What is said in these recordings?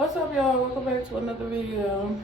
What's up, y'all? Welcome back to another video.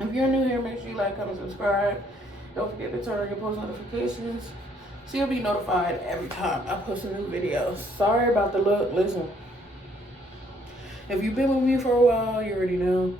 If you're new here, make sure you like, comment, subscribe. Don't forget to turn on your post notifications so you'll be notified every time I post a new video. Sorry about the look. Listen, if you've been with me for a while, you already know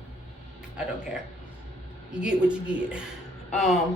I don't care. You get what you get. I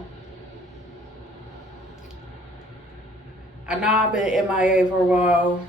know I've been MIA for a while.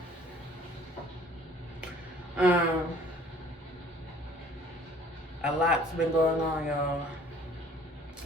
A lot's been going on, y'all.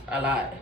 A lot.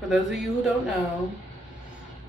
For those of you who don't know,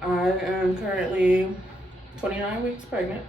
I am currently 29 weeks pregnant.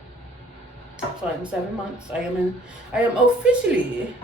So in 7 months, I am officially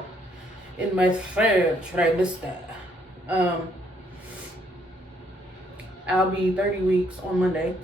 in my third trimester. I'll be 30 weeks on Monday.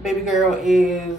Baby girl is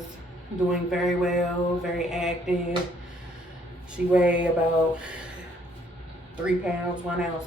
doing very well, very active. She weighed about 3 pounds, 1 ounce.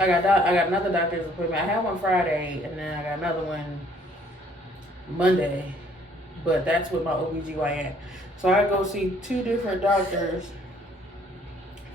I got another doctor's appointment. I had one Friday, and then I got another one Monday, but that's with my OBGYN. So I go see 2 different doctors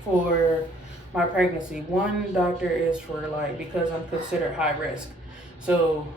for my pregnancy. One doctor is for because I'm considered high risk. So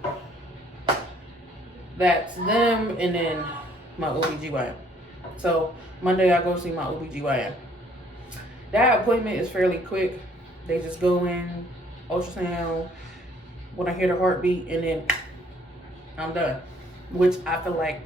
that's them, and then my OBGYN. So Monday I go see my OBGYN. That appointment is fairly quick. They just go in, ultrasound, when I hear the heartbeat, and then I'm done. Which I feel like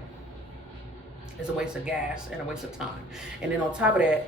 is a waste of gas and a waste of time. And then on top of that,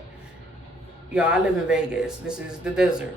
y'all, I live in Vegas. This is the desert.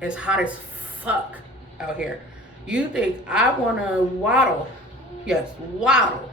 It's hot as fuck out here. You think I want to waddle? Yes, waddle.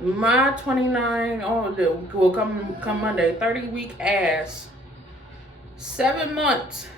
My 29, will come Monday, 30-week ass, 7 months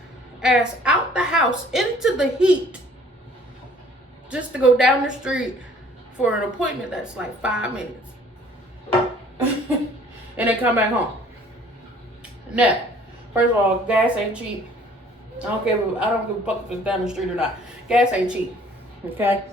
ass out the house into the heat just to go down the street for an appointment that's like 5 minutes. And then come back home. Now, first of all, gas ain't cheap. I don't give a fuck if it's down the street or not. Gas ain't cheap. Okay?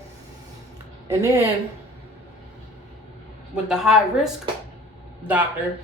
And then with the high risk doctor,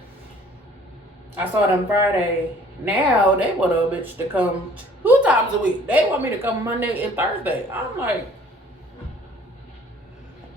I saw them Friday. Now they want a bitch to come 2 times a week. They want me to come Monday and Thursday. I'm like,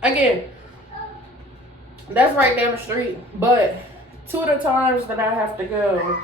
again, that's right down the street. But 2 of the times that I have to go,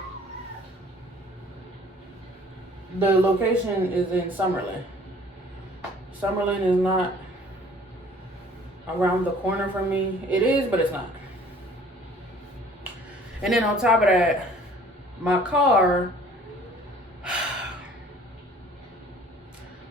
the location is in Summerlin. Summerlin is not around the corner from me. It is, but it's not. And then on top of that, my car,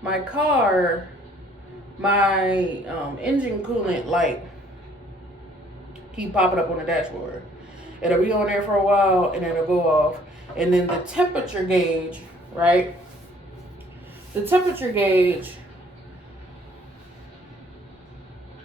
my engine coolant light keep popping up on the dashboard. It'll be on there for a while, and then it'll go off. And then the temperature gauge, right? The temperature gauge,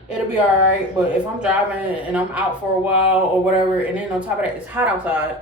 it'll be all right, but if I'm driving and I'm out for a while or whatever, and then on top of that, it's hot outside,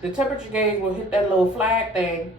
the temperature gauge will hit that little flag thing,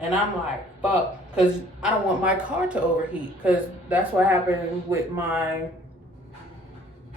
and I'm like, fuck, because I don't want my car to overheat, because that's what happened with my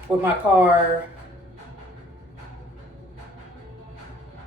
car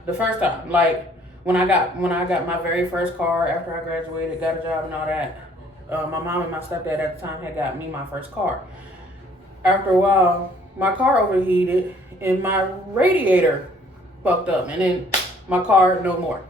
the first time. Like, when I got my very first car after I graduated, got a job and all that, my mom and my stepdad at the time had got me my first car. After a while, my car overheated and my radiator fucked up, and then my car no more.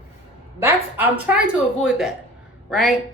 I'm trying to avoid that, right?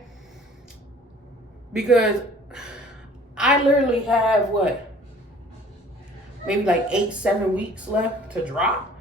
Because I literally have maybe like 8-7 weeks left to drop.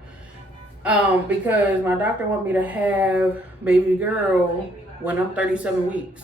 Because my doctor want me to have baby girl when I'm 37 weeks.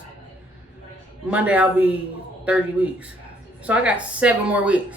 Monday I'll be 30 weeks. So I got 7 more weeks.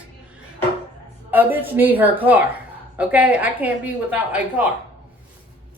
A bitch need her car. Okay? I can't be without a car.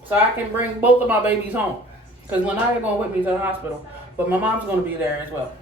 So I can bring both of my babies home. Because Lanaya going with me to the hospital. But my mom's going to be there as well.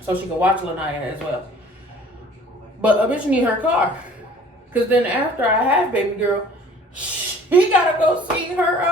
So she can watch Lanaya as well. But a bitch need her car. Because then after I have baby girl, she got to go see her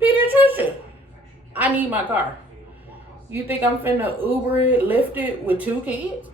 pediatrician. I need my car. You think I'm finna Uber it, Lyft it with 2 kids?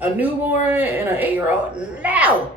A newborn and an 8-year-old? No!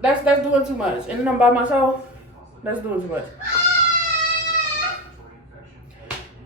That's doing too much. And then I'm by myself. That's doing too much.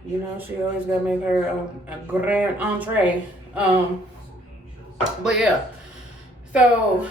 You know, she always gotta make her a grand entree. But yeah. So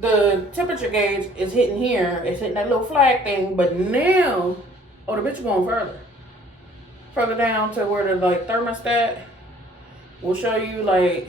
the temperature gauge is hitting here. It's hitting that little flag thing. But now, oh, the bitch is going further down to where the like thermostat will show you like,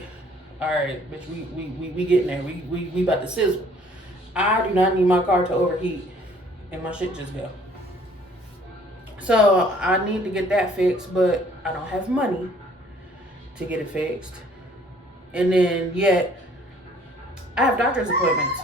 all right, bitch, we getting there. We about to sizzle. I do not need my car to overheat and my shit just go. So I need to get that fixed, but I don't have money to get it fixed. And then yet I have doctor's appointments.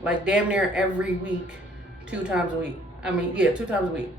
Like damn near every week, 2 times a week. I mean, yeah, 2 times a week.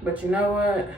But you know what?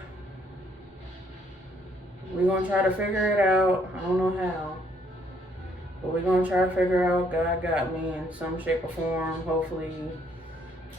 We're going to try to figure it out. I don't know how. But we're going to try to figure out God got me in some shape or form. Hopefully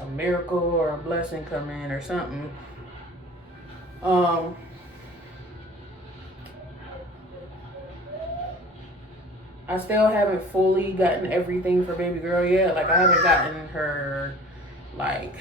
a miracle or a blessing come in or something. I still haven't fully gotten everything for baby girl yet. Like I haven't gotten her like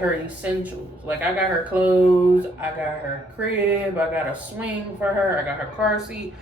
her essentials. Like I got her clothes, I got her crib, I got a swing for her, I got her car seat.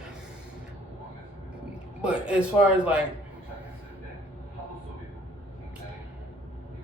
But as far as like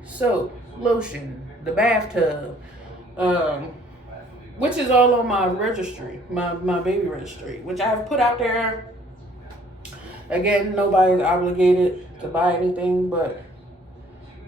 soap, lotion, the bathtub, which is all on my registry, my baby registry, which I have put out there. Again, nobody's obligated to buy anything, but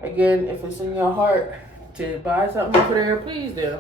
again, if it's in your heart to buy something over there, please do.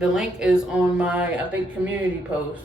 The link is on my, I think, community post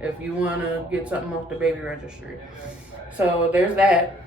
if you want to get something off the baby registry. So there's that.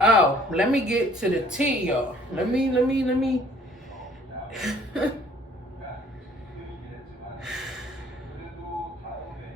Oh, let me get to the tea, y'all. Let me.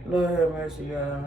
Lord have mercy, y'all.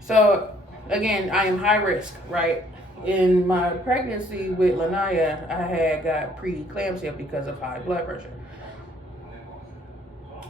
So, again, I am high risk, right? In my pregnancy with Lanaya, I had got preeclampsia because of high blood pressure.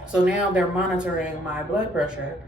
So now they're monitoring my blood pressure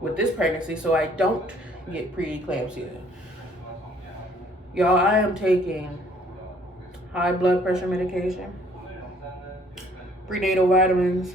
with this pregnancy so I don't get preeclampsia. Y'all, I am taking high blood pressure medication, prenatal vitamins,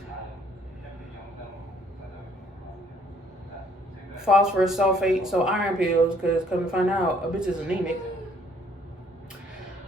phosphorus sulfate, so iron pills, because come to find out, a bitch is anemic.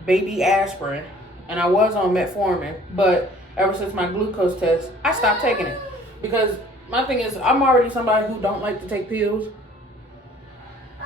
Baby aspirin, and I was on metformin, but ever since my glucose test, I stopped taking it. Because my thing is, I'm already somebody who don't like to take pills.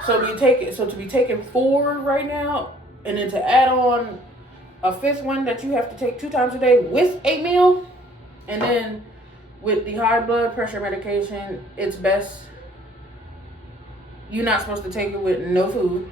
So to be taking 4 right now, and then to add on a 5th one that you have to take 2 times a day with a meal, and then with the high blood pressure medication, it's best. You're not supposed to take it with no food.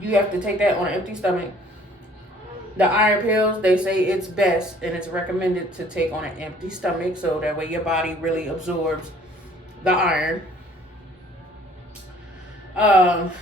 You have to take that on an empty stomach. The iron pills, they say it's best and it's recommended to take on an empty stomach so that way your body really absorbs the iron. And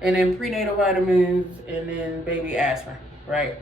then prenatal vitamins and then baby aspirin, right?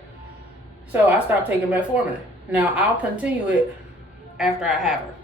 So I stopped taking metformin. Now I'll continue it after I have her.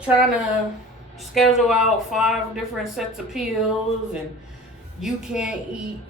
Trying to schedule out 5 different sets of pills, and you can't eat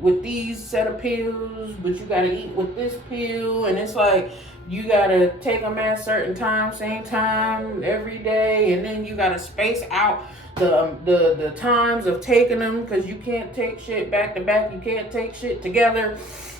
with these set of pills, but you gotta eat with this pill, and it's like you gotta take them at a certain time, same time every day, and then you gotta space out the times of taking them, because you can't take shit back to back. You can't take shit together,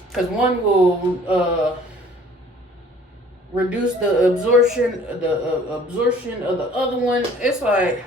because one will reduce the absorption of the other one. It's like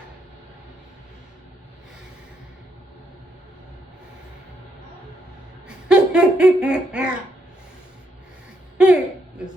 this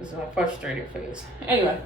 is my frustrated face. Anyway,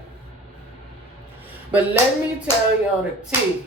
but let me tell y'all the tea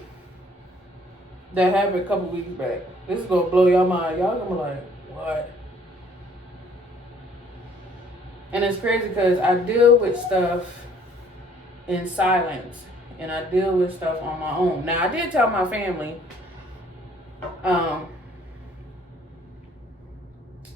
that happened a couple weeks back. This is gonna blow your mind. Y'all gonna be like, what? And it's crazy because I deal with stuff in silence and I deal with stuff on my own. Now, I did tell my family,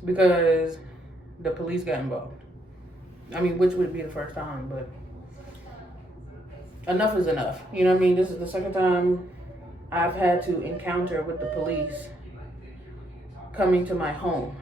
because the police got involved. I mean, which would be the first time, but enough is enough. You know what I mean? This is the second time I've had to encounter with the police coming to my home.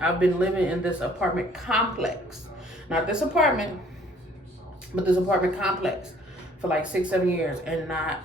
I've been living in this apartment complex. Not this apartment, but this apartment complex for like 6-7 years. And not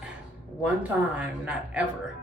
one time, not ever,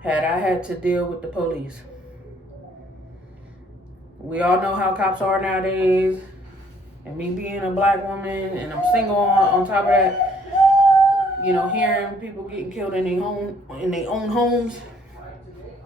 had I had to deal with the police. We all know how cops are nowadays. And me being a black woman and I'm single on top of that, you know, hearing people getting killed in their own homes.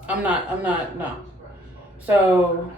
I'm not, no. So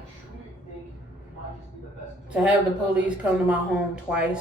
to have the police come to my home twice,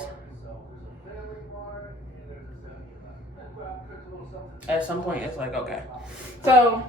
at some point it's like, okay. So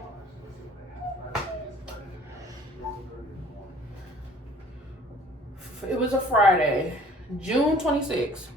it was a Friday, June 26th.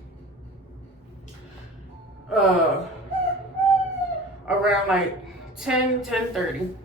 Around like 10:30.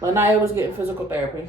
Lanaya was getting physical therapy.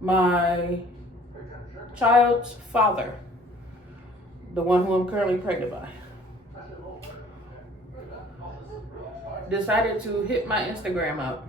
My child's father, the one who I'm currently pregnant by, decided to hit my Instagram up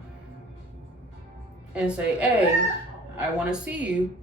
and say, hey, I want to see you.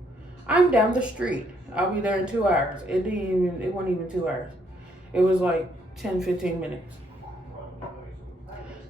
I'm down the street. I'll be there in 2 hours. It wasn't even 2 hours. It was like 10-15 minutes.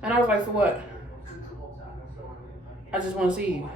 And I was like, for what? I just want to see you.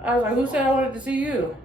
I was like, who said I wanted to see you?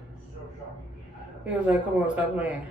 He was like, come on, stop playing.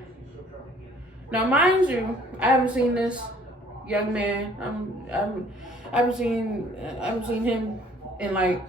Now, mind you, I haven't seen this young man. I haven't seen him in like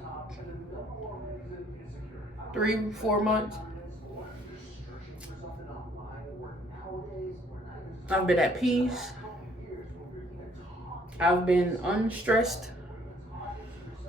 3-4 months. I've been at peace. I've been unstressed.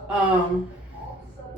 You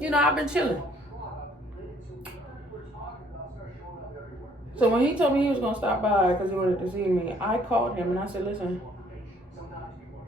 know, I've been chilling. So when he told me he was gonna stop by because he wanted to see me, I called him and I said, listen,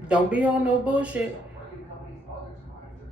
don't be on no bullshit.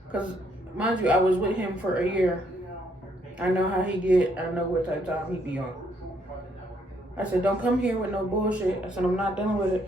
Because, mind you, I was with him for a year. I know how he get. I know what type of time he be on. I said, don't come here with no bullshit. I said, I'm not dealing with it.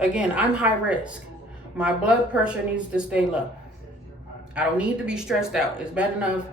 Again, I'm high risk. My blood pressure needs to stay low. I don't need to be stressed out. It's bad enough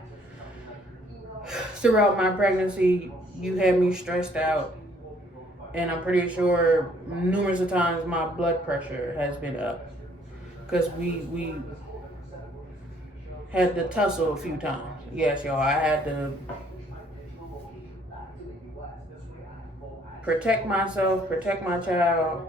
throughout my pregnancy, you had me stressed out. And I'm pretty sure numerous of times my blood pressure has been up. Because we had to tussle a few times. Yes, y'all, I had to protect myself, protect my child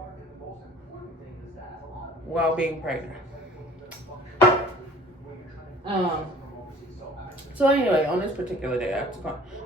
while being pregnant. So anyway, on this particular day,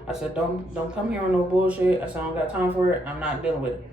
I said, don't come here on no bullshit. I said, I don't got time for it. I'm not dealing with it.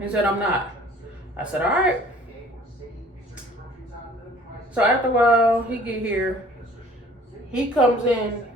He said, I'm not. I said, all right. So after a while, he get here. He comes in.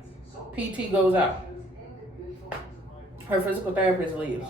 PT goes out. Her physical therapist leaves.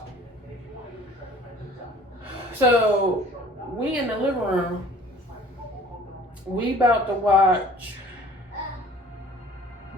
So we in the living room. We about to watch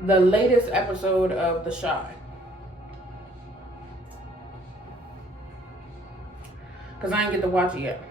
the latest episode of The Chi. Because I didn't get to watch it yet.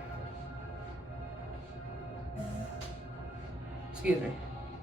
Excuse me.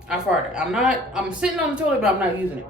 I farted. I'm sitting on the toilet, but I'm not using it.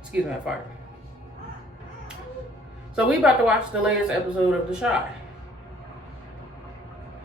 Excuse me, I farted. So we about to watch the latest episode of The Chi.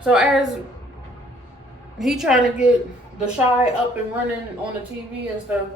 So as he trying to get The Chi up and running on the TV and stuff,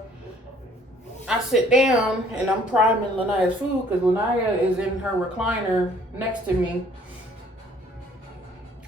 I sit down and I'm priming Lanaya's food because Lanaya is in her recliner next to me.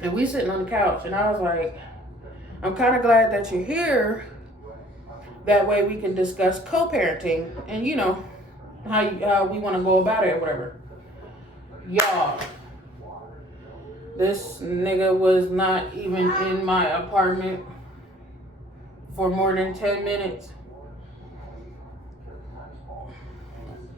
And we sitting on the couch and I was like, I'm kind of glad that you're here That way we can discuss co-parenting and, you know, how we want to go about it or whatever. Y'all, this nigga was not even in my apartment for more than 10 minutes.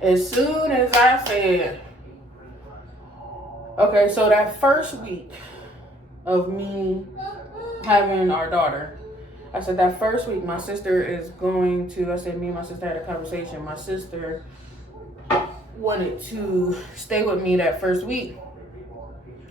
As soon as I said, okay, so that first week of me having our daughter, I said that first week my sister is going to, I said me and my sister had a conversation. My sister wanted to stay with me that first week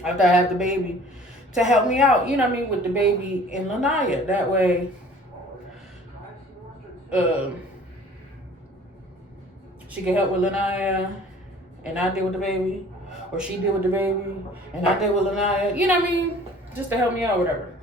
after I had the baby to help me out, you know what I mean, with the baby in Lanaya. That way, she can help with Lanaya and I deal with the baby, or she deal with the baby and I deal with Lanaya, you know what I mean, just to help me out, whatever.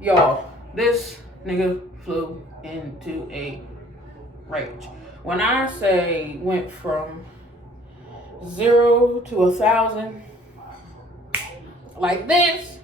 Y'all, this nigga flew into a rage. When I say went from 0 to 1,000 like this,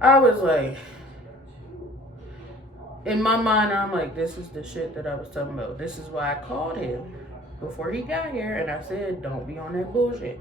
I was like, in my mind, I'm like, this is the shit that I was talking about. This is why I called him before he got here, and I said, don't be on that bullshit.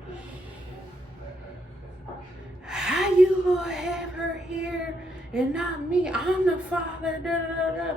How you gonna have her here and not me? I'm the father, da da da da.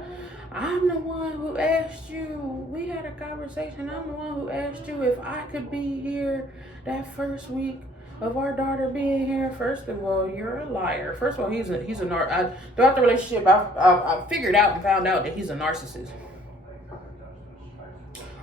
I'm the one who asked you. We had a conversation. I'm the one who asked you if I could be here that first week of our daughter being here. First of all, you're a liar. First of all, he's a throughout the relationship, I figured out and found out that he's a narcissist.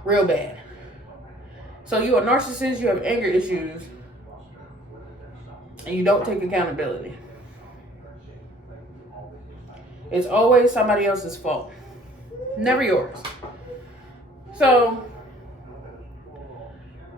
Real bad. So you're a narcissist, you have anger issues, and you don't take accountability. It's always somebody else's fault, never yours. So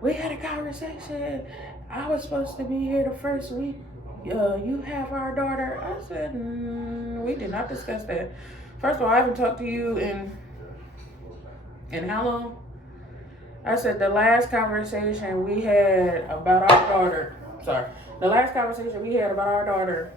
we had a conversation. I was supposed to be here the first week. You have our daughter. I said, we did not discuss that. First of all, I haven't talked to you in how long? I said the last conversation we had about our daughter. The last conversation we had about our daughter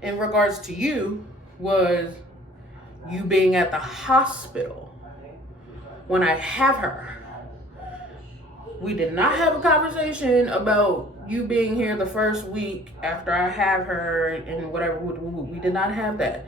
in regards to you was you being at the hospital when I have her. We did not have a conversation about you being here the first week after I have her and whatever. We did not have that.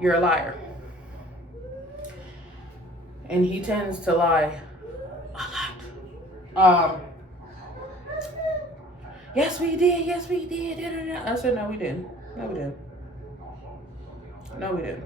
You're a liar. And he tends to lie a lot. Yes, we did. Yes, we did. I said, no, we didn't. No, we didn't. No, we didn't.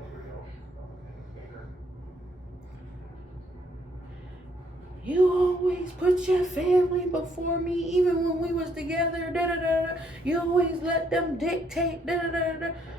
You always put your family before me, even when we was together. You always let them dictate.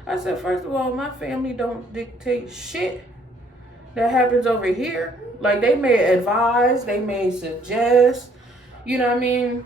I said, first of all, my family don't dictate shit that happens over here. Like, they may advise, they may suggest, you know what I mean?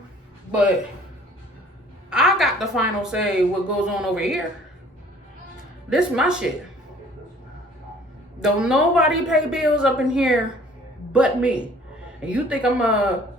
But I got the final say what goes on over here. This my shit. Don't nobody pay bills up in here but me. And you think I'm gonna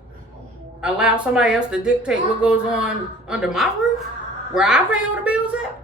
allow somebody else to dictate what goes on under my roof? Where I pay all the bills at?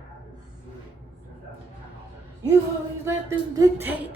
You always let them dictate.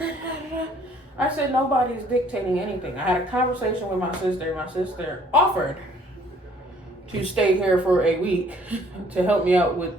I said nobody's dictating anything. I had a conversation with my sister. My sister offered to stay here for a week to help me out with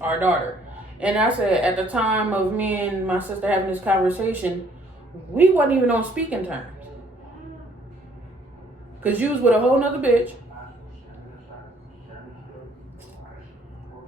our daughter. And I said, at the time of me and my sister having this conversation, we wasn't even on speaking terms. Because you was with a whole nother bitch.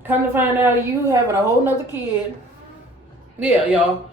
Come to find out you having a whole nother kid. Yeah, y'all.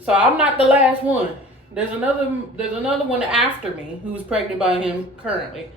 So I'm not the last one. There's another one after me who's pregnant by him currently.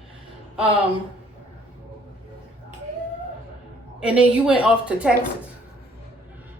And then you went off to Texas.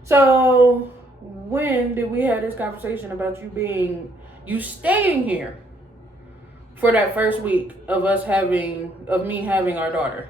So when did we have this conversation about you staying here for that first week of me having our daughter?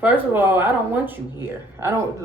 First of all, I don't want you here. I don't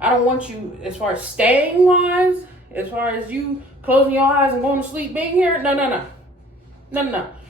want you as far as staying wise, as far as you closing your eyes and going to sleep being here. No.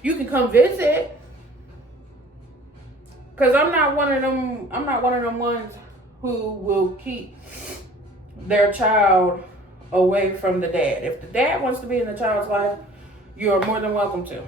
You can come visit. Cause I'm not one of them ones who will keep their child away from the dad. If the dad wants to be in the child's life, you are more than welcome to.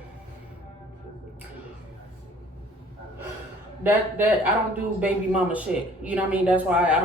That I don't do baby mama shit. You know what I mean? That's why I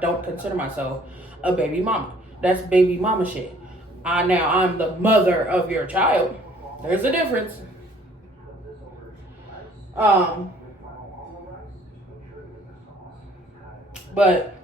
don't consider myself a baby mama. That's baby mama shit. I'm the mother of your child. There's a difference. But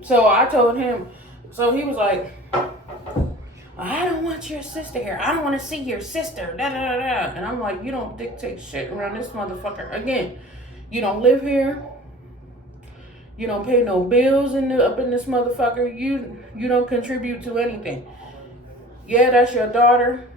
so I told him. So he was like, I don't want your sister here. I don't want to see your sister. Da, da, da, da. And I'm like, you don't dictate shit around this motherfucker. Again, you don't live here. You don't pay no bills up in this motherfucker. You don't contribute to anything. Yeah, that's your daughter.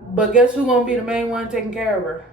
But guess who's gonna be the main one taking care of her?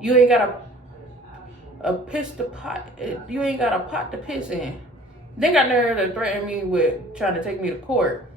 You ain't got a piss to pot. You ain't got a pot to piss in. They got nerve to threaten me with trying to take me to court,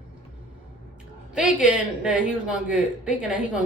thinking that he gonna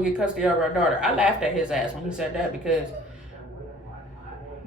get custody of our daughter. I laughed at his ass when he said that, because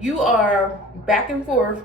you are back and forth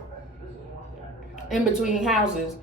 in between houses.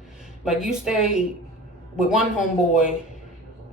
Like, you stay with one homeboy,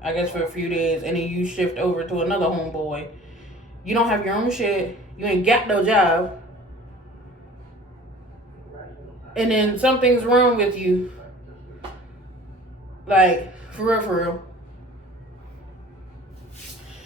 I guess, for a few days, and then you shift over to another homeboy. You don't have your own shit. You ain't got no job. And then something's wrong with you. Like, for real.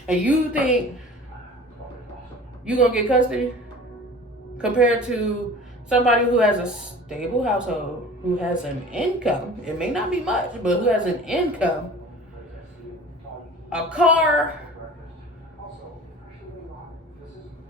And you think you gonna get custody compared to somebody who has a stable household, who has an income. It may not be much, but who has an income, a car.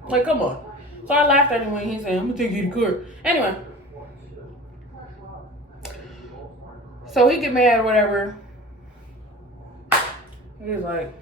Like, come on. So I laughed at him when he said, I'm gonna take you to court. Anyway. So he get mad or whatever. He was like,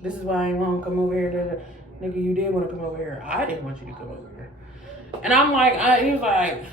this is why I ain't want to come over here. Nigga, you did want to come over here. I didn't want you to come over here. And I'm like, he was like,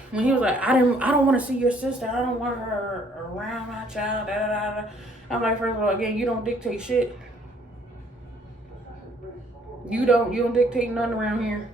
I don't want to see your sister. I don't want her around my child. Da, da, da, da. I'm like, first of all, again, you don't dictate shit. You don't dictate nothing around here.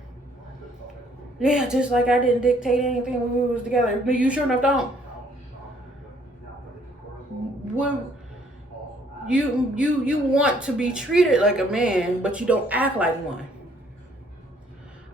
Yeah, just like I didn't dictate anything when we was together. But you sure enough don't. Well, you want to be treated like a man, but you don't act like one.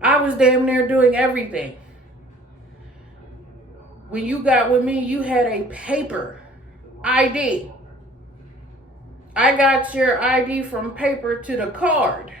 I was damn near doing everything. When you got with me, you had a paper ID. I got your ID from paper to the card.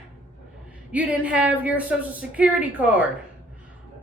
You didn't have your social security card.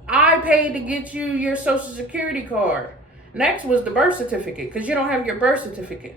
I paid to get you your social security card. Next was the birth certificate, because you don't have your birth certificate.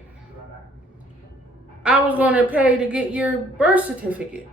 I was going to pay to get your birth certificate.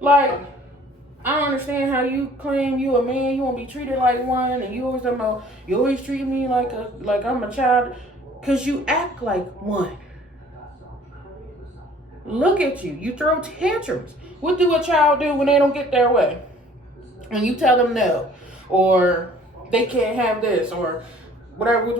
Like, I don't understand how you claim you a man, you won't be treated like one, and you always treat me like I'm a child, because you act like one. Look at you. You throw tantrums. What do a child do when they don't get their way? When you tell them no, or they can't have this, or whatever.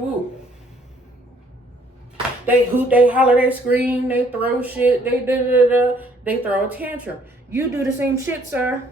They hoot, they holler, they scream, they throw shit, they throw a tantrum. You do the same shit, sir.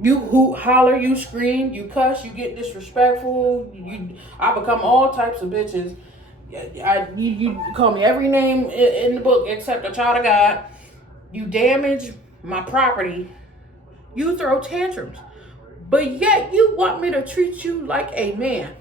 You hoot, holler, you scream, you cuss, you get disrespectful. I become all types of bitches. You call me every name in the book except a child of God. You damage my property. You throw tantrums. But yet you want me to treat you like a man.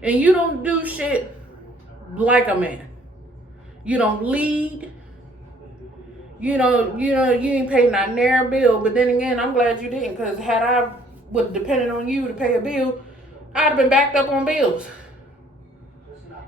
And you don't do shit like a man. You don't lead. You ain't paid not near bill. But then again, I'm glad you didn't, because had I would depended on you to pay a bill, I'd have been backed up on bills.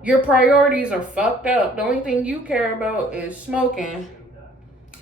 Your priorities are fucked up. The only thing you care about is smoking,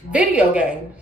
video games.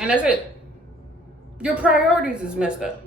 And that's it. Your priorities is messed up.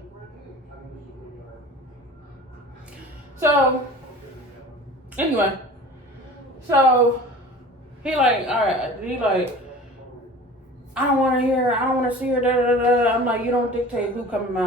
So, anyway. So, he like, all right. He like, I don't want to see her, da, da, da. I'm like, you don't dictate who come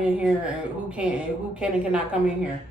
in here and who can and cannot come in here.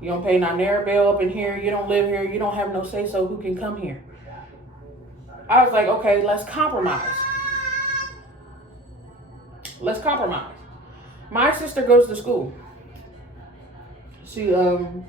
You don't pay no nair bill up in here. You don't live here. You don't have no say so who can come here. I was like, okay, let's compromise. Let's compromise. My sister goes to school. She doing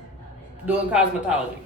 cosmetology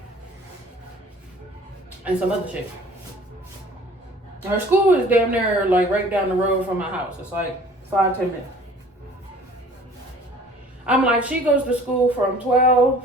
and some other shit. Her school is damn near like right down the road from my house. It's like 5-10 minutes. I'm like, she goes to school from 12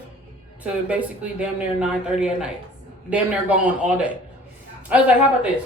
to basically damn near 9:30 at night. Damn near gone all day. I was like, how about this?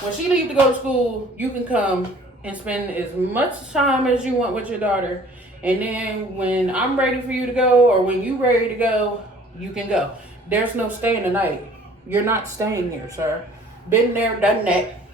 When she leaves to go to school, you can come and spend as much time as you want with your daughter. And then when I'm ready for you to go, or when you ready to go, you can go. There's no staying the night. You're not staying here, sir. Been there, done that.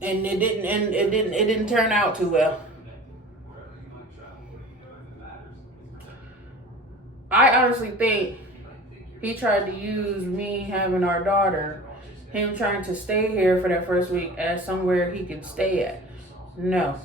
And it didn't turn out too well. I honestly think he tried to use me having our daughter, him trying to stay here for that first week, as somewhere he can stay at. No.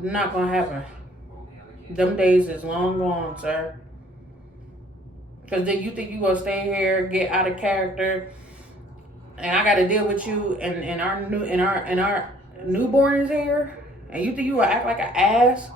Not gonna happen. Them days is long gone, sir. Because then you think you gonna stay here, get out of character, and I gotta deal with you and our newborns here, and you think you gonna act like an ass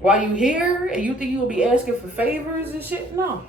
while you here, and you think you will be asking for favors and shit? No.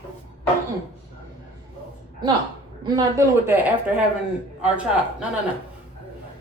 No. I'm not dealing with that after having our child. No.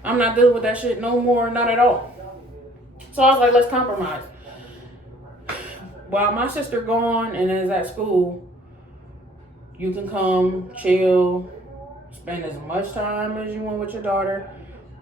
I'm not dealing with that shit no more, not at all. So I was like, let's compromise. While my sister gone and is at school, you can come, chill, spend as much time as you want with your daughter.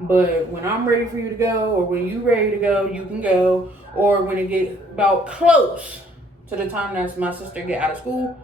But when I'm ready for you to go, or when you ready to go, you can go. Or when it get about close to the time that my sister get out of school,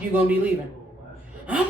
you gonna be leaving. I'm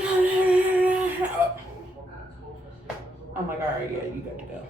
like, all right, yeah, you got to go.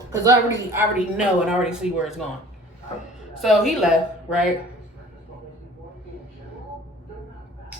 Because I already know and I already see where it's going. So he left, right?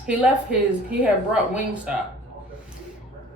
He had brought Wingstop.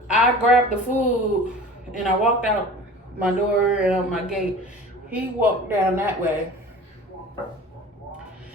I grabbed the food and I walked out my door and out my gate. He walked down that way.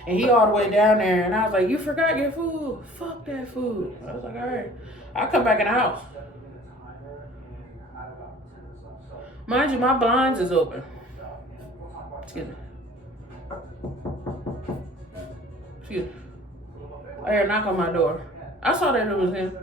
And he all the way down there. And I was like, you forgot your food. Fuck that food. I was like, all right. I'll come back in the house. Mind you, my blinds is open. Excuse me. I heard a knock on my door. I saw that it was him.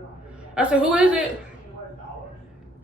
I said, who is it?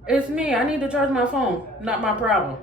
It's me. I need to charge my phone. Not my problem.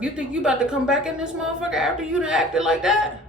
You think you about to come back in this motherfucker after you done acted like that?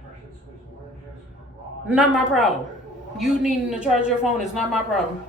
Not my problem. You needing to charge your phone is not my problem.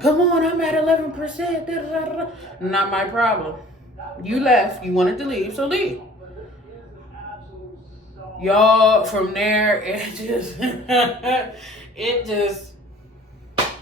Come on, I'm at 11%. Not my problem. You left. You wanted to leave, so leave. Y'all, from there,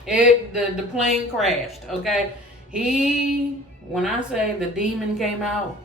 the plane crashed, okay? When I say the demon came out,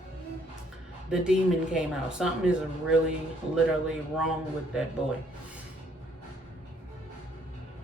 Something is really, literally wrong with that boy.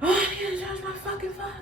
Oh, I need to charge my fucking phone.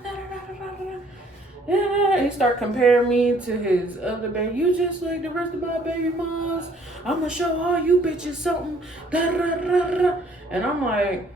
He start comparing me to his other baby. You just like the rest of my baby moms. I'm gonna show all you bitches something. And I'm like,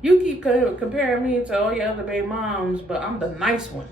you keep comparing me to all your other baby moms, but I'm the nice one.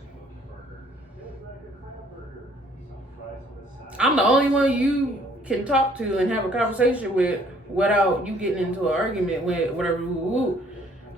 I'm the only one you can talk to and have a conversation with without you getting into an argument with whatever.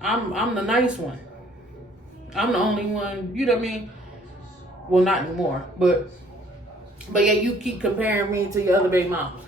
I'm the nice one. I'm the only one, you know what I mean? Well, not anymore, but yeah, you keep comparing me to your other baby moms.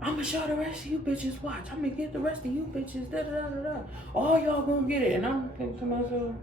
I'm gonna show the rest of you bitches, watch. I'm gonna get the rest of you bitches, all y'all gonna get it. And I'm thinking to myself,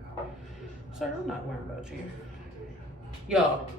sir, I'm not worried about you. Y'all.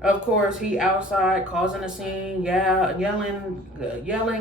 Of course, he outside causing a scene, yelling,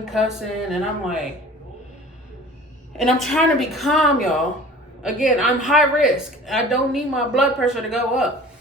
cussing, and I'm like, and I'm trying to be calm, y'all. Again, I'm high risk. I don't need my blood pressure to go up.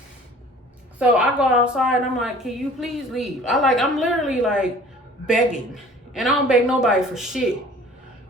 So I go outside and I'm like, can you please leave? I'm literally like begging. And I don't beg nobody for shit.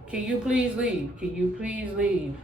Can you please leave? Can you please leave?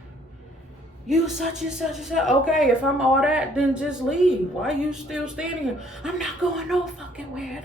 You such and such and such. Okay, if I'm all that, then just leave. Why you still standing here? I'm not going no fucking where.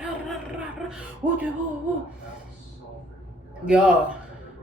Y'all,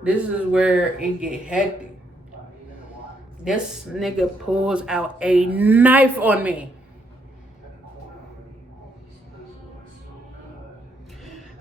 this is where it get hectic. This nigga pulls out a knife on me.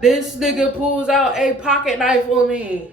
This nigga pulls out a pocket knife on me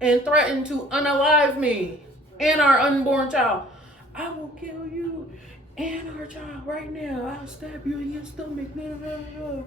and threatened to unalive me and our unborn child. I will kill you and our child right now. I'll stab you in your stomach.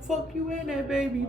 Fuck you and that baby.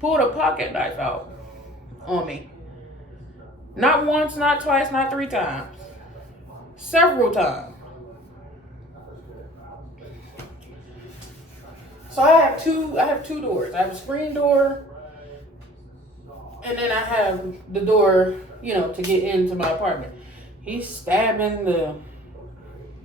Pulled a pocket knife out on me. Not once, not twice, not 3 times. Several times. So I have two doors. I have a screen door, and then I have the door, to get into my apartment. He's stabbing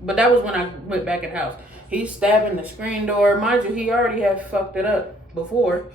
but that was when I went back in the house. He's stabbing the screen door. Mind you, he already had fucked it up before.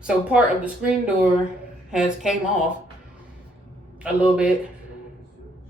So part of the screen door has came off a little bit.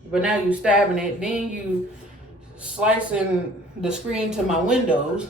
But now you stabbing it. Then you slicing the screen to my windows.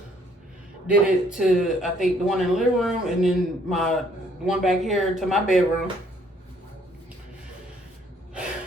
Did it to, I think, the one in the living room, and then my one back here to my bedroom.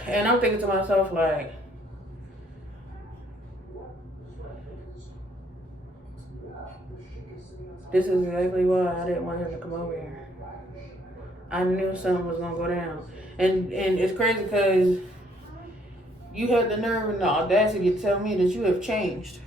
And I'm thinking to myself, like, this is exactly why I didn't want him to come over here. I knew something was gonna go down. And it's crazy because you had the nerve and the audacity to tell me that you have changed.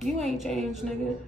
You ain't changed, nigga.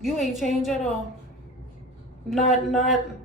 You ain't changed at all. Nothing.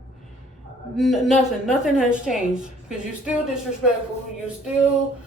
Nothing has changed. Because you're still disrespectful. You still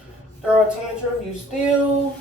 throw a tantrum. You still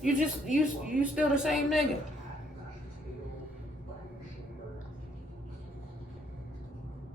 the same nigga.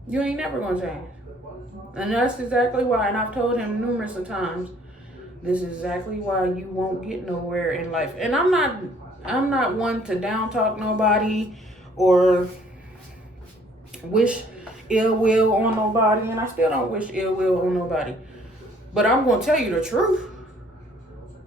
You ain't never gonna change. And that's exactly why, and I've told him numerous of times, this is exactly why you won't get nowhere in life. And I'm not one to down talk nobody or wish ill will on nobody, and I still don't wish ill will on nobody. But I'm gonna tell you the truth.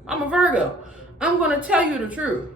I'm a Virgo. I'm gonna tell you the truth.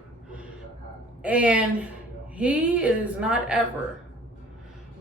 And he is not ever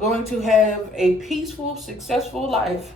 going to have a peaceful, successful life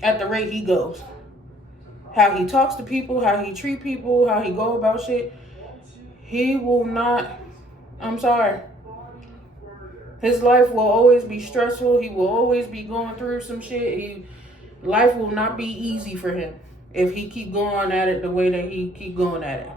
at the rate he goes. How he talks to people, how he treat people, how he go about shit. He will not, I'm sorry. His life will always be stressful. He will always be going through some shit. Life will not be easy for him if he keep going at it the way that he keep going at it.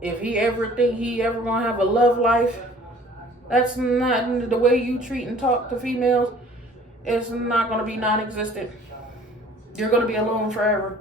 If he ever think he ever gonna have a love life, that's not the way you treat and talk to females. It's not gonna be non-existent. You're gonna be alone forever.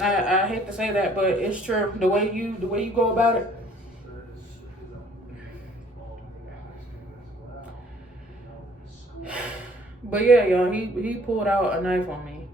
I hate to say that, but it's true. The way you go about it. But yeah, y'all, he pulled out a knife on me.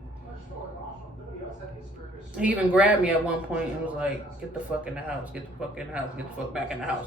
He even grabbed me at one point and was like, "Get the fuck in the house. Get the fuck in the house. Get the fuck back in the house."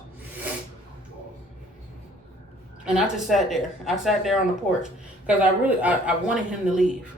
And I just sat there. I sat there on the porch because I wanted him to leave.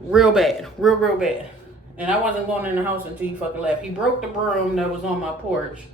Real bad. Real bad. And I wasn't going in the house until he fucking left. He broke the broom that was on my porch.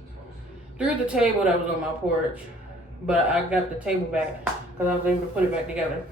Threw the table that was on my porch. But I got the table back because I was able to put it back together.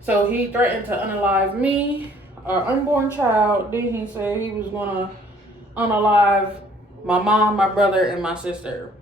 So he threatened to unalive me, our unborn child. Then he said he was going to unalive my mom, my brother, and my sister.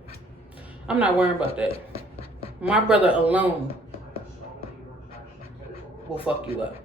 I'm not worrying about that. My brother alone will fuck you up.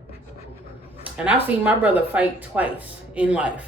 And I've seen my brother fight twice in life.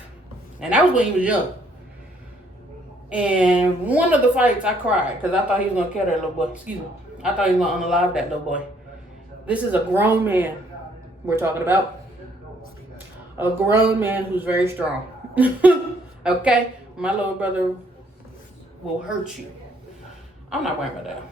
And that was when he was young. And one of the fights I cried because I thought he was going to kill that little boy. Excuse me. I thought he was going to unalive that little boy. This is a grown man we're talking about. A grown man who's very strong. Okay? My little brother will hurt you. I'm not worrying about that.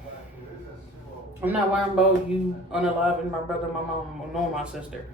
I'm not worrying about you unaliving my brother, my mom, nor my sister.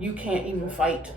You can't even fight.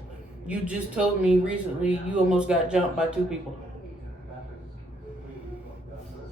You just told me recently you almost got jumped by 2 people.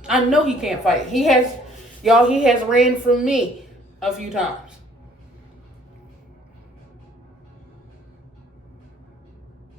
I know he can't fight. He has ran from me a few times.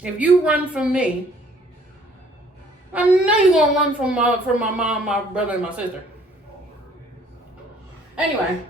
If you run from me, I know you're gonna run from my mom, my brother, and my sister. Anyway,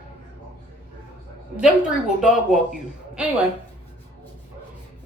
them three will dog walk you. Anyway.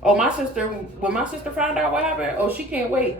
Oh, my sister, when my sister found out what happened, oh, she can't wait.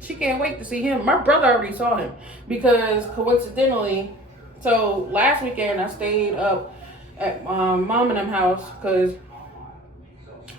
She can't wait to see him. My brother already saw him because coincidentally, so last weekend I stayed up at mom and them house because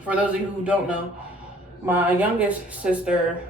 for those of you who don't know, my youngest sister,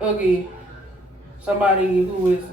Oogie, somebody who is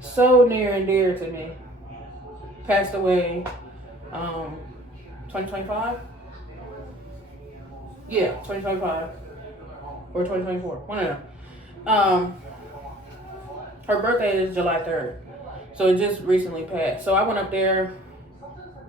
so near and dear to me, passed away 2025? Yeah, 2025 or 2024, one of them. Her birthday is July 3rd, so it just recently passed. So I went up there,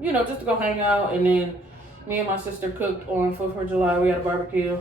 just to go hang out, and then me and my sister cooked on 4th of July. We had a barbecue.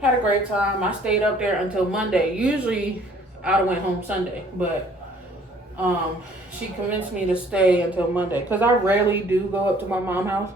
Had a great time. I stayed up there until Monday. Usually I'd have went home Sunday, but she convinced me to stay until Monday because I rarely do go up to my mom's house.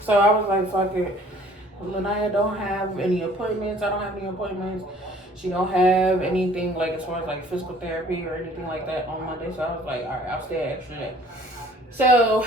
So I was like, fuck it. Lanaya don't have any appointments. I don't have any appointments. She don't have anything like as far as like physical therapy or anything like that on Monday. So I was like, all right, I'll stay an extra day. So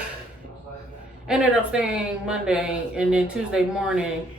ended up staying Monday, and then Tuesday morning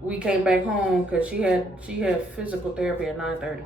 we came back home because she had physical therapy at 9:30,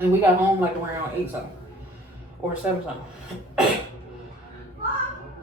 and we got home like around 8 something or 7 something.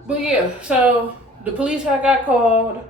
But yeah, so the police had got called.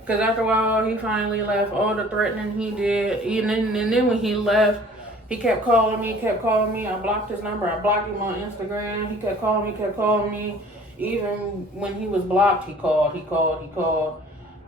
Because after a while, he finally left. All the threatening he did. And then when he left, he kept calling me. I blocked his number. I blocked him on Instagram. He kept calling me. Even when he was blocked, he called.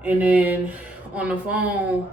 And then on the phone,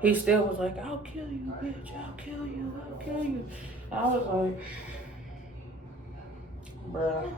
he still was like, I'll kill you, bitch. I'll kill you. I was like, bruh.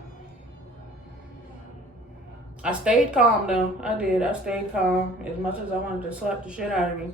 I stayed calm though. I did. I stayed calm as much as I wanted to slap the shit out of me.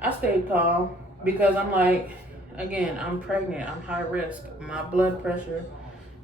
I stayed calm because I'm like, again, I'm pregnant. I'm high risk. My blood pressure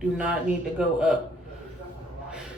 do not need to go up.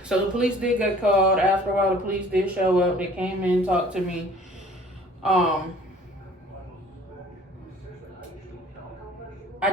So the police did get called. After a while, the police did show up. They came in, talked to me. I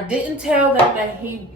didn't tell them that he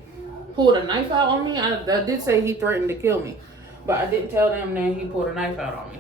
pulled a knife out on me. I did say he threatened to kill me, but I didn't tell them that he pulled a knife out on me.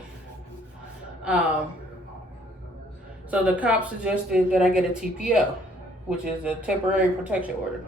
So the cop suggested that I get a TPO, which is a temporary protection order,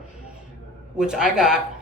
which I got.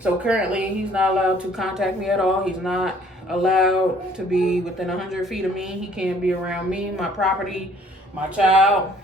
So currently he's not allowed to contact me at all. He's not allowed to be within 100 feet of me. He can't be around me, my property, my child,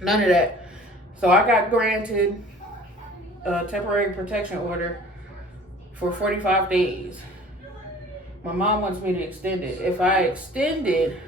none of that. So I got granted a temporary protection order for 45 days. My mom wants me to extend it. If I extend it,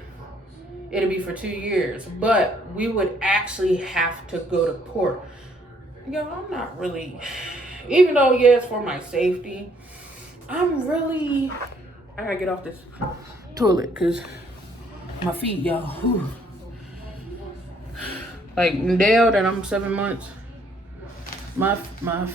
it'll be for 2 years, but we would actually have to go to court. I'm not really, even though, yeah, it's for my safety, I gotta get off this toilet because my feet, y'all, whew. Like, now that I'm 7 months, my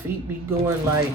feet be going like,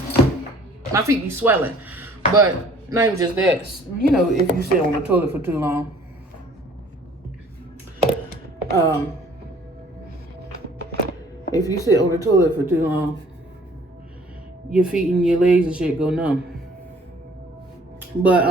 my feet be swelling. But not even just that, if you sit on the toilet for too long. If you sit on the toilet for too long, your feet and your legs and shit go numb. But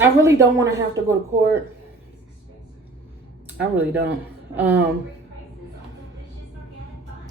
I really don't want to have to go to court. I really don't.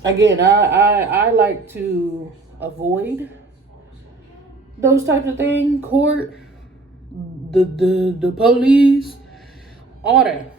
Again, I like to avoid those types of things. Court, the police, all that.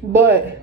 But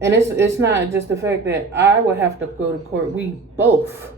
and it's not just the fact that I would have to go to court. We both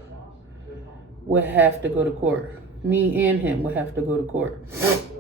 would have to go to court. Me and him would have to go to court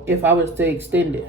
if I was to extend it.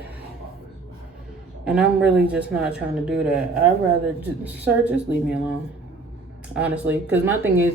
And I'm really just not trying to do that. I'd rather, sir, just leave me alone. Honestly. Because my thing is,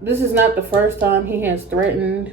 this is not the first time he has threatened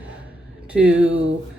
to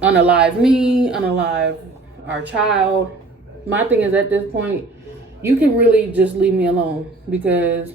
unalive me, unalive our child. My thing is, at this point, you can really just leave me alone, because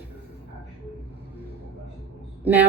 now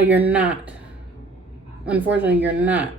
unfortunately, you're not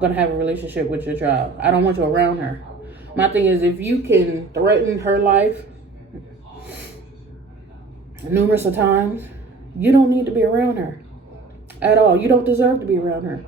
going to have a relationship with your child. I don't want you around her. My thing is, if you can threaten her life numerous of times, you don't need to be around her at all. You don't deserve to be around her.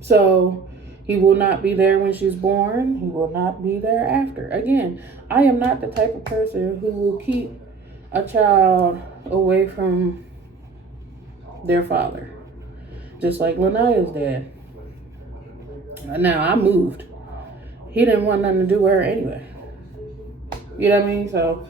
So he will not be there when she's born. He will not be there after. Again, I am not the type of person who will keep a child away from their father. Just like Lanaya's dad. Now, I moved. He didn't want nothing to do with her anyway. You know what I mean? So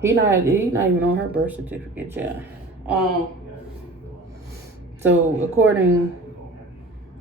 he not even on her birth certificate yet. So according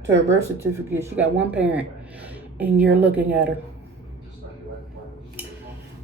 to her birth certificate, she got one parent, and you're looking at her.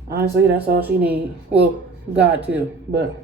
Honestly, that's all she needs. Well, God too, but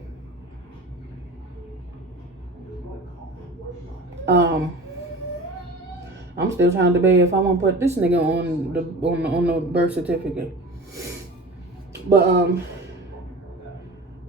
I'm still trying to debate if I want to put this nigga on the birth certificate. But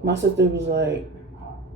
my sister was like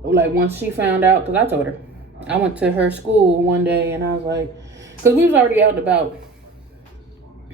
once she found out, because I told her, I went to her school one day and I was like, because we was already out and about.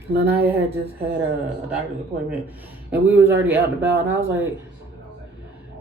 Lanaya had just had a doctor's appointment and we was already out and about, and I was like,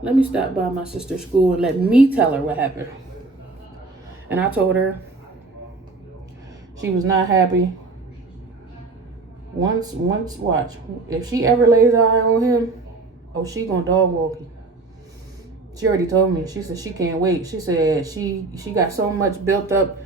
let me stop by my sister's school and let me tell her what happened. And I told her she was not happy. Once watch. If she ever lays her eye on him, she gonna dog walk him. She already told me. She said she can't wait. She said she got so much built up,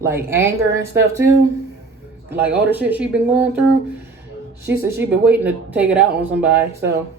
like anger and stuff too. Like all the shit she been going through. She said she been waiting to take it out on somebody. So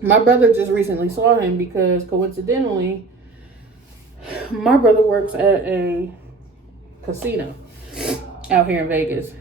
my brother just recently saw him because coincidentally, my brother works at a casino out here in Vegas.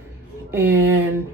And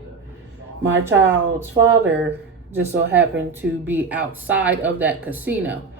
my child's father just so happened to be outside of that casino.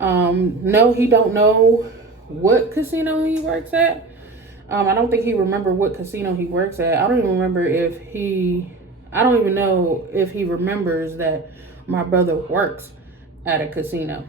No, he don't know what casino he works at. I don't think he remember what casino he works at. I don't even know if he remembers that my brother works at a casino.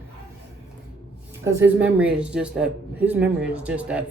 Because his memory is just that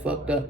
fucked up.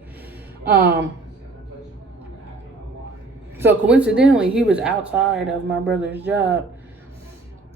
So coincidentally, he was outside of my brother's job,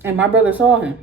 and my brother saw him.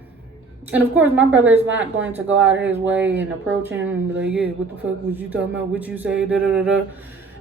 And of course, my brother is not going to go out of his way and approach him and be like, yeah, what the fuck was you talking about? What you say? Da da da da.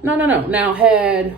No. Now, had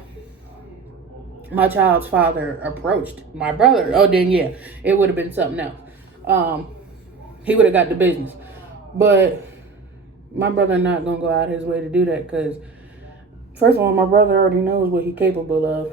my child's father approached my brother, then yeah, it would have been something else. He would have got the business. But my brother not gonna go out his way to do that, because first of all, my brother already knows what he's capable of.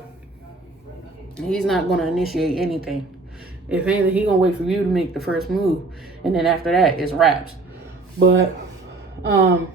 He's not going to initiate anything. If anything, he's going to wait for you to make the first move. And then after that, it's wraps. But, and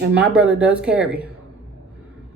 my brother does carry.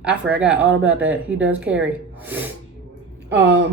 I forgot all about that. He does carry. But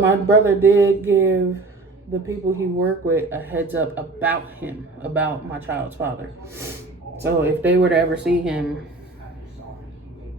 my brother did give the people he worked with a heads up about my child's father. So if they were to ever see him,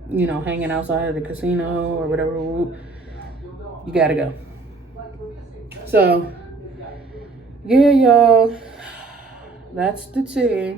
hanging outside of the casino or whatever, you gotta go. So, yeah, y'all, that's the tea.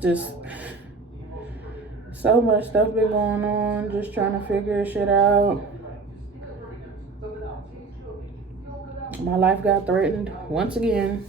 Just so much stuff been going on, just trying to figure shit out. My life got threatened once again,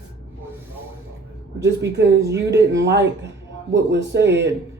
just because you didn't like what was said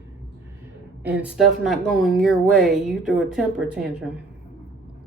and stuff not going your way. You threw a temper tantrum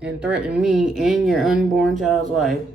and threatened me and your unborn child's life.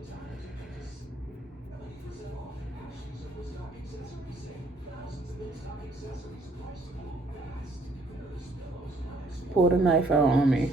Pulled a knife out on me.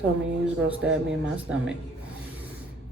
Told me he was going to stab me in my stomach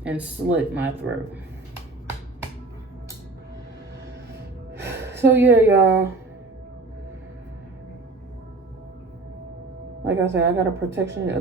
and slit my throat. So yeah, y'all. Like I said, I got a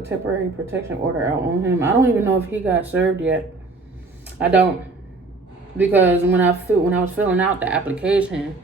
temporary protection order out on him. I don't even know if he got served yet. I don't, because when I was filling out the application,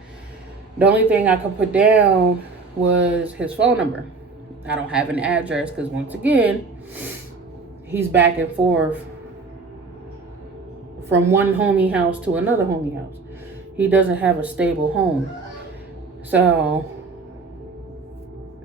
the only thing I could put down was his phone number. I don't have an address because once again, he's back and forth from one homie house to another homie house. He doesn't have a stable home. So,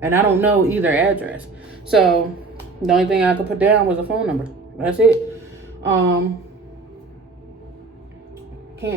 and I don't know either address. So the only thing I could put down was a phone number. That's it. Can't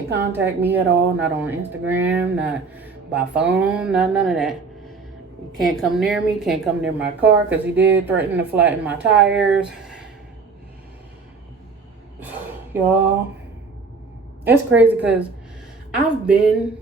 contact me at all. Not on Instagram, not by phone, none of that. Can't come near me, can't come near my car because he did threaten to flatten my tires. Y'all, it's crazy because I've been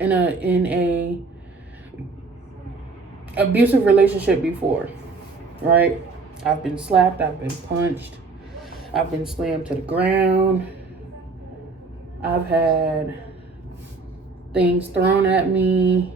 in a abusive relationship before, right? I've been slapped, I've been punched, I've been slammed to the ground, I've had things thrown at me.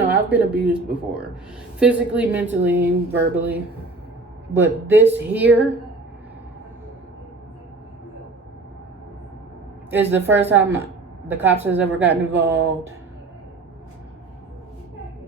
I've been abused before, physically, mentally, verbally, but this here is the first time the cops has ever gotten involved,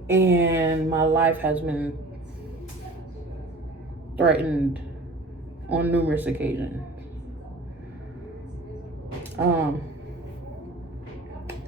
and my life has been threatened on numerous occasions.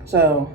So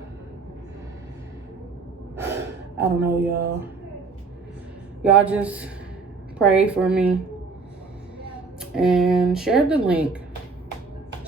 I don't know, y'all. Y'all just pray for me and share the link.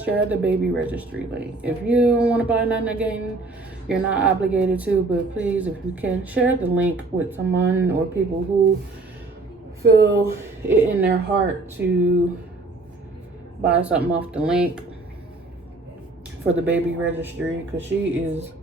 Share the baby registry link. If you don't want to buy nothing again, you're not obligated to, but please, if you can, share the link with someone or people who feel it in their heart to buy something off the link for the baby registry, because she is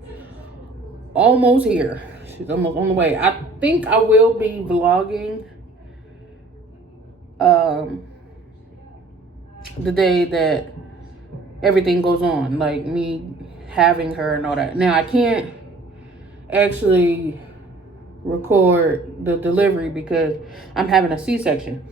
almost here. She's almost on the way. I think I will be vlogging the day that everything goes on, like me having her and all that. Now I can't actually record the delivery because I'm having a C-section.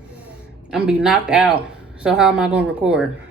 I'm gonna be knocked out. So how am I gonna record?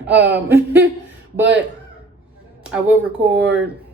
But I will record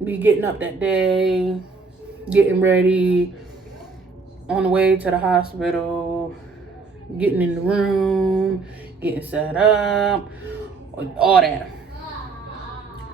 me getting up that day, getting ready, on the way to the hospital, getting in the room, getting set up, all that.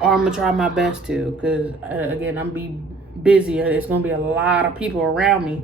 Or I'm gonna try my best to, because again, I'm gonna be busy. It's gonna be a lot of people around me,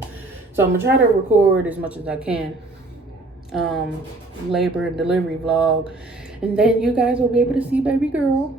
so I'm gonna try to record as much as I can. Labor and delivery vlog, and then you guys will be able to see baby girl,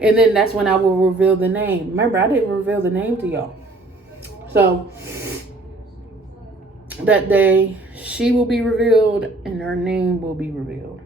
and then that's when I will reveal the name. Remember, I didn't reveal the name to y'all, so that day she will be revealed and her name will be revealed.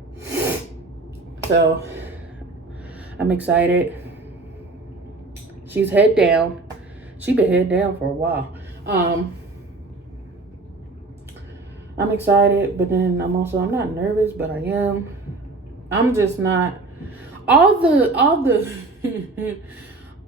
So I'm excited. She's head down. She been head down for a while. I'm excited, but then I'm not nervous, but I am. I'm just not. I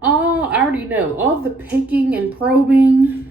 already know all the picking and probing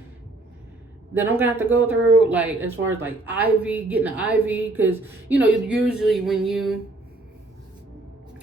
that I'm gonna have to go through, like as far as like IV, getting an IV, because usually when you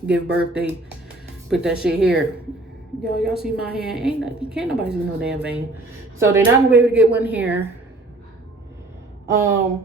give birth, they put that shit here. Y'all see my hand? Can't nobody see no damn vein. So they're not gonna be able to get one here. I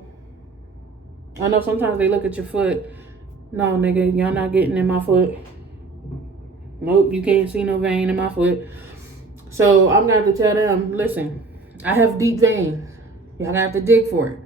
know sometimes they look at your foot. No, nigga, y'all not getting in my foot. Nope, you can't see no vein in my foot. So I'm gonna have to tell them, listen, I have deep veins. Y'all gonna have to dig for it.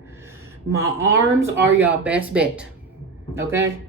My arms are y'all best bet. Okay?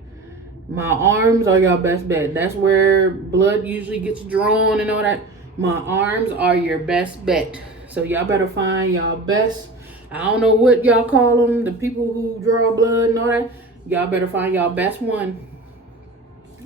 My arms are y'all best bet. That's where blood usually gets drawn and all that. My arms are your best bet. So y'all better find y'all best. I don't know what y'all call them, the people who draw blood and all that. Y'all better find y'all best one.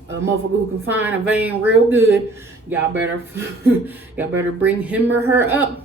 A motherfucker who can find a vein real good. Y'all better bring him or her up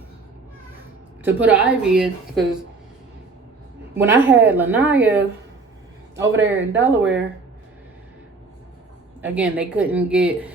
to put an IV in. Because when I had Lanaya over there in Delaware, Again, they couldn't get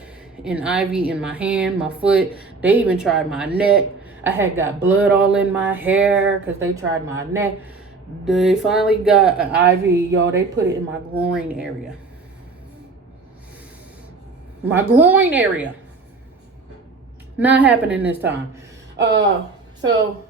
an IV in my hand, my foot. They even tried my neck. I had got blood all in my hair because they tried my neck. They finally got an IV, y'all. They put it in my groin area. My groin area. Not happening this time. So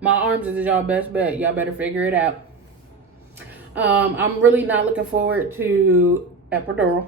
my arms is y'all best bet. Y'all better figure it out. I'm really not looking forward to epidural.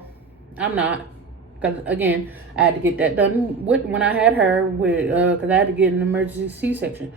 I'm not. Because, again, I had to get that done when I had her, because I had to get an emergency C-section.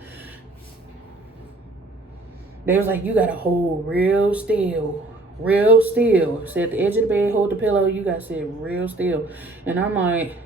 They was like, you got to hold real still. Real still. Sit at the edge of the bed, hold the pillow. You got to sit real still. And I'm like,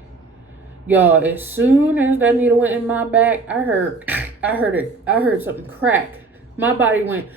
y'all, as soon as that needle went in my back, I heard it. I heard something crack. My body went.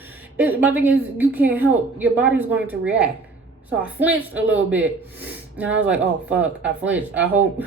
My thing is, you can't help. Your body's going to react. So I flinched a little bit. And I was like, oh, fuck. I flinched. I hope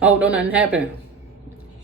don't nothing happen.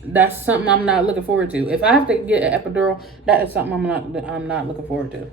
That's something I'm not looking forward to. If I have to get an epidural, that is something I'm not looking forward to.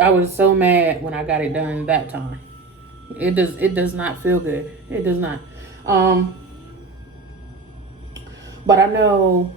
I was so mad when I got it done that time. It does not feel good. It does not. But I know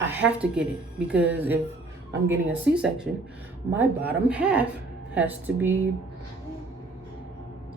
I have to get it because if I'm getting a C-section, my bottom half has to be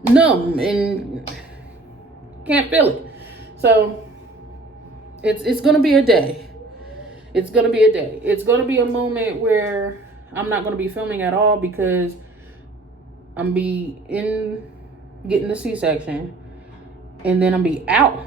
numb and can't feel it. So it's gonna be a day. It's gonna be a day. It's gonna be a moment where I'm not gonna be filming at all because I'm getting the C-section, and then I'm be out.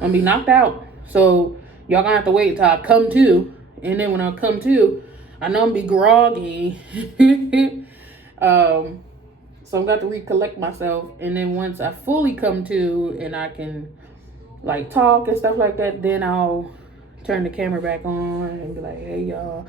I'm be knocked out. So y'all gonna have to wait till I come to, and then when I come to, I know I'm be groggy. So I'm got to recollect myself, and then once I fully come to and I can like talk and stuff like that, then I'll turn the camera back on and be like, hey y'all,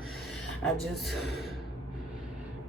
I just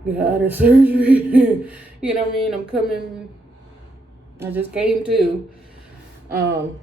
got out of surgery. You know what I mean? I'm coming. I just came to. And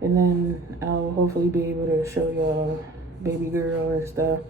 then I'll hopefully be able to show y'all baby girl and stuff.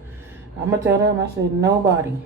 I'm gonna tell them, I said, nobody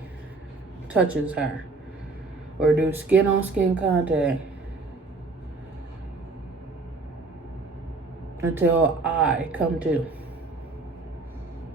touches her or do skin on skin contact until I come to.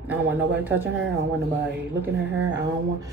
I don't want nobody touching her. I don't want nobody looking at her. I don't want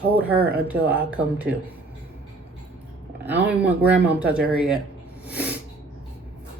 hold her until I come to. I don't even want grandma touching her yet.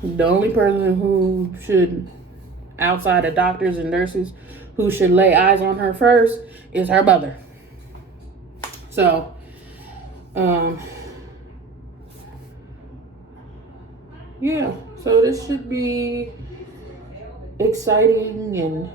The only person who should, outside of doctors and nurses, who should lay eyes on her first is her mother. So, yeah. So this should be exciting and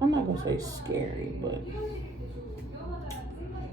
I'm not gonna say scary, but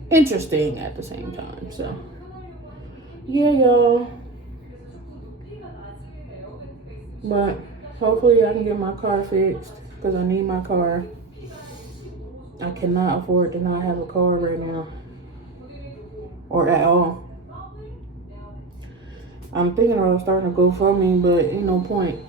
interesting at the same time. So, yeah, y'all. But hopefully I can get my car fixed because I need my car. I cannot afford to not have a car right now. Or at all. I'm thinking about starting to GoFundMe, but ain't no point.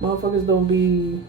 Motherfuckers don't be...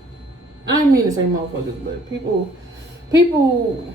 I didn't mean to say motherfuckers, but people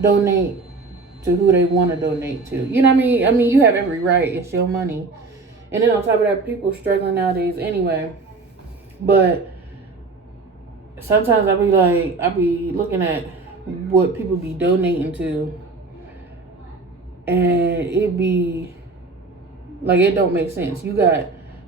donate to who they want to donate to. You know what I mean? I mean, you have every right. It's your money. And then on top of that, people struggling nowadays anyway. But sometimes I be looking at what people be donating to, and it be like, it don't make sense. You got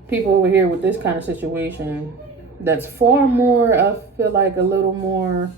people over here with this kind of situation that's far more, I feel like a little more,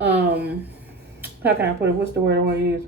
how can I put it? What's the word I want to use?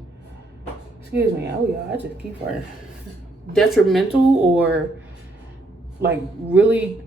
Excuse me. Oh yeah, I just keep farting. Detrimental or like really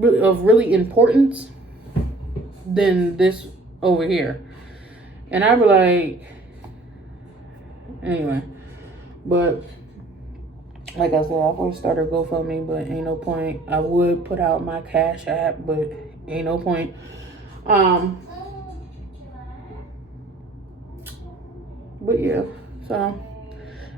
of really importance than this over here. And I be like, anyway, but like I said, I've always started GoFundMe, but ain't no point. I would put out my Cash App, but ain't no point. But yeah, so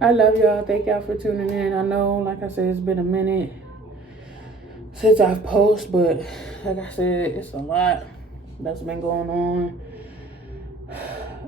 I love y'all. Thank y'all for tuning in. I know, like I said, it's been a minute since I've posted, but like I said, it's a lot that's been going on.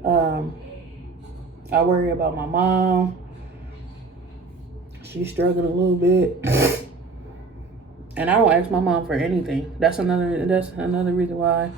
I worry about my mom. She's struggling a little bit. And I don't ask my mom for anything. That's another reason why,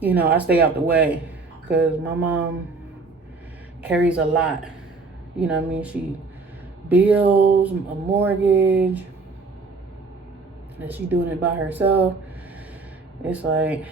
you know, I stay out the way. Because my mom carries a lot. You know what I mean? She bills, a mortgage, and she doing it by herself. It's like,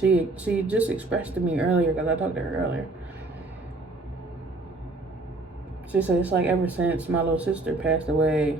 she just expressed to me earlier, because I talked to her earlier. She said it's like ever since my little sister passed away,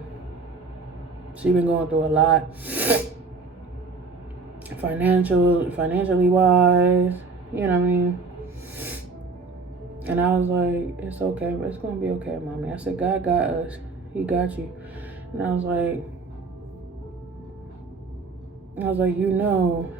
she been going through a lot, financially wise, you know what I mean? And I was like, it's okay, but it's gonna be okay, mommy. I said, God got us. He got you. And I was like, you know,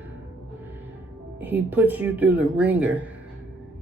he puts you through the ringer.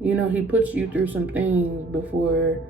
You know, he puts you through some things before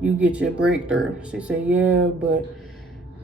you get your breakthrough. She said, yeah, but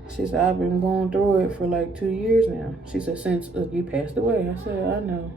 she said, I've been going through it for like 2 years now. She said, since you passed away. I said, I know.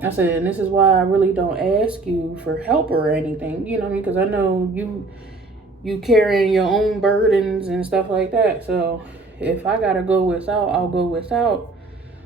I said, and this is why I really don't ask you for help or anything. You know what I mean? Because I know you carrying your own burdens and stuff like that. So if I got to go without, I'll go without.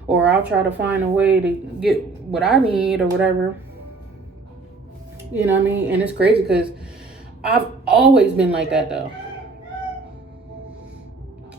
Or I'll try to find a way to get what I need or whatever. You know what I mean? And it's crazy because I've always been like that, though.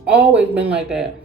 Always been like that.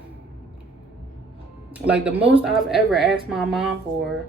Like, the most I've ever asked my mom for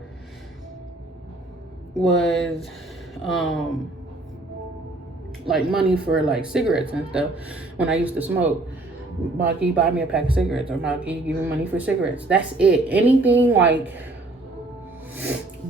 was like money for like cigarettes and stuff when I used to smoke. Mom, can you buy me a pack of cigarettes? Or Mom, can you give me money for cigarettes? That's it. Anything like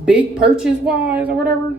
big purchase wise or whatever,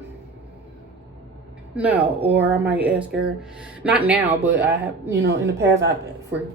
no. Or I might ask her, not now, but I have, you know, in the past, for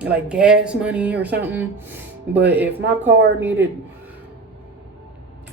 like gas money or something. But if my car needed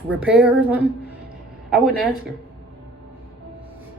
repair or something, I wouldn't ask her.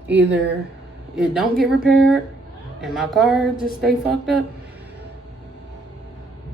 Either it don't get repaired and my car just stay fucked up,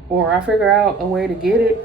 or I figure out a way to get it.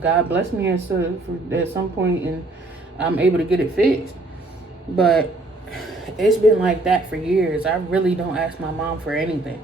God bless me at some point and I'm able to get it fixed. But it's been like that for years. I really don't ask my mom for anything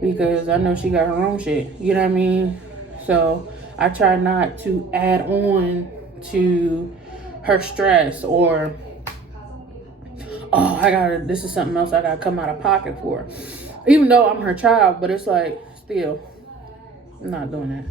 because I know she got her own shit. You know what I mean? So I try not to add on to her stress or, oh, this is something else I gotta come out of pocket for. Even though I'm her child, but it's like, still, I'm not doing that.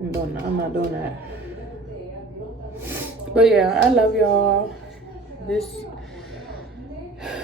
I'm not doing that. But yeah, I love y'all. This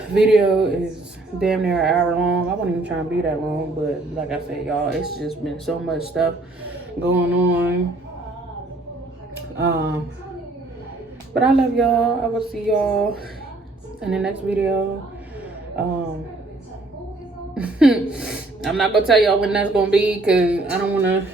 video is damn near an hour long. I wasn't even trying to be that long, but like I said, y'all, it's just been so much stuff going on. But I love y'all. I will see y'all in the next video. I'm not gonna tell y'all when that's gonna be because I don't want to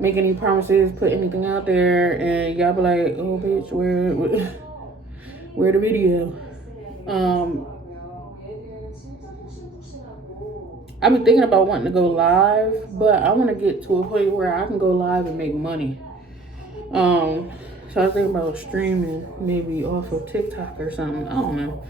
make any promises, put anything out there, and y'all be like, oh bitch, where the video? I've been thinking about wanting to go live, but I want to get to a point where I can go live and make money. So I was thinking about streaming, maybe off of TikTok or something. I don't know.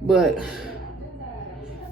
But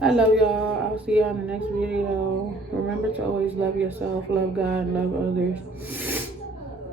I love y'all. I'll see y'all in the next video. Remember to always love yourself, love God, and love others.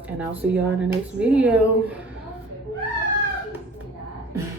And I'll see y'all in the next video.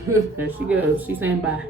There she goes. She's saying bye.